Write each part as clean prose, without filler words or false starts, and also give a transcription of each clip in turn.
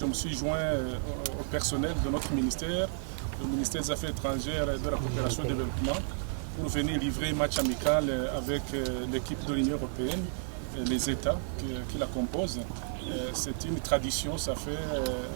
Je me suis joint au personnel de notre ministère, le ministère des Affaires étrangères et de la coopération et du développement, pour venir livrer un match amical avec l'équipe de l'Union européenne, les États qui la composent. C'est une tradition, ça fait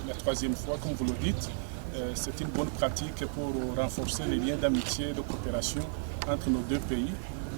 la troisième fois, comme vous le dites. C'est une bonne pratique pour renforcer les liens d'amitié et de coopération entre nos deux pays,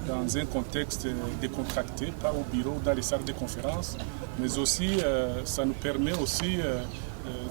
dans un contexte décontracté, pas au bureau, dans les salles de conférence, mais aussi ça nous permet aussi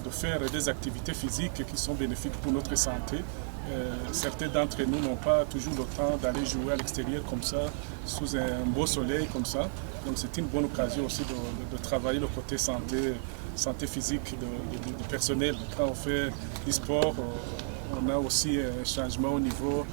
de faire des activités physiques qui sont bénéfiques pour notre santé. Certains d'entre nous n'ont pas toujours le temps d'aller jouer à l'extérieur comme ça, sous un beau soleil comme ça. Donc c'est une bonne occasion aussi de travailler le côté santé physique du personnel. Quand on fait du sport, on a aussi un changement au niveau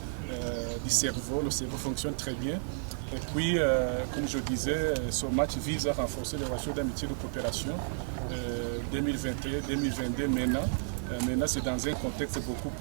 du cerveau. Le cerveau fonctionne très bien. Et puis, comme je disais, ce match vise à renforcer les relations d'amitié et de coopération 2021-2022 maintenant. Maintenant, c'est dans un contexte beaucoup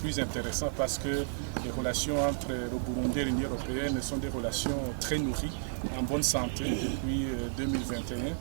plus intéressant parce que les relations entre le Burundi et l'Union européenne sont des relations très nourries, en bonne santé depuis 2021.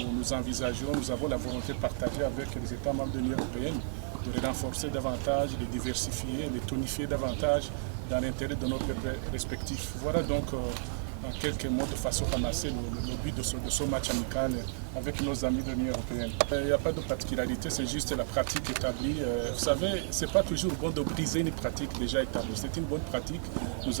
Nous envisageons, nous avons la volonté de partager avec les États membres de l'Union européenne, de les renforcer davantage, de les diversifier, de les tonifier davantage dans l'intérêt de nos peuples respectifs. Voilà donc en quelques mots de façon ramassée le but de ce match amical avec nos amis de l'Union européenne. Il n'y a pas de particularité, c'est juste la pratique établie. Vous savez, ce n'est pas toujours bon de briser une pratique déjà établie. C'est une bonne pratique. Nous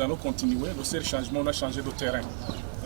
allons continuer. Le seul changement, on a changé de terrain.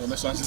On a changé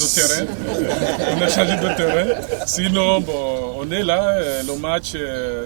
de terrain. Sinon, bon, on est là. Le match,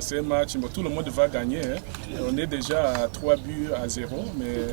c'est un match. Bon, tout le monde va gagner. Hein. On est déjà à 3 buts à 0. Mais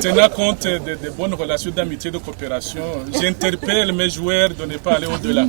tenant compte des bonnes relations d'amitié et de coopération, j'interpelle mes joueurs de ne pas aller au-delà.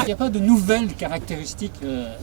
Il n'y a pas de nouvelles caractéristiques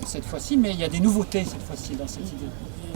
cette fois-ci, mais il y a des nouveautés cette fois-ci dans cette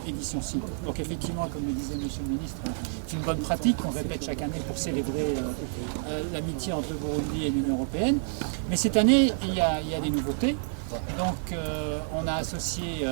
édition-ci. Donc effectivement, comme le disait M. le ministre, c'est une bonne pratique qu'on répète chaque année pour célébrer l'amitié entre le Burundi et l'Union européenne. Mais cette année, il y a des nouveautés. Donc on a associé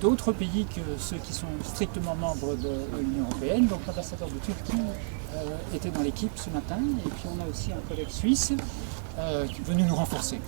d'autres pays que ceux qui sont strictement membres de l'Union européenne. Donc l'ambassadeur de Turquie était dans l'équipe ce matin, et puis on a aussi un collègue suisse qui est venu nous renforcer.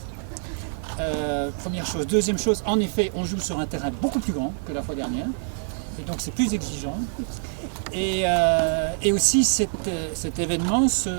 Première chose. Deuxième chose, en effet, on joue sur un terrain beaucoup plus grand que la fois dernière, et donc c'est plus exigeant. Et aussi cet événement se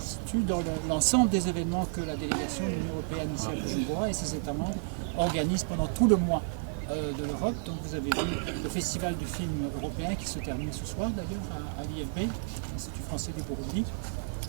situe dans l'ensemble des événements que la délégation de l'Union européenne ici à Bujumbura et ses États membres organisent pendant tout le mois de l'Europe. Donc vous avez vu le festival du film européen qui se termine ce soir d'ailleurs à l'IFB, l'Institut français du Burundi.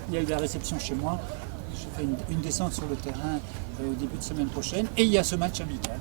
Il y a eu la réception chez moi. Je fais une descente sur le terrain au début de semaine prochaine, et il y a ce match amical.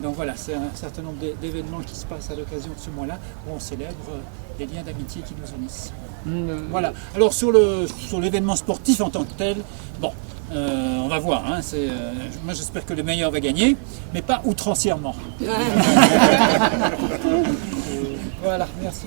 Donc voilà, c'est un certain nombre d'événements qui se passent à l'occasion de ce mois-là, où on célèbre les liens d'amitié qui nous unissent. Voilà. Alors sur l'événement sportif en tant que tel, bon, on va voir. Hein, moi j'espère que le meilleur va gagner, mais pas outrancièrement. Voilà, merci.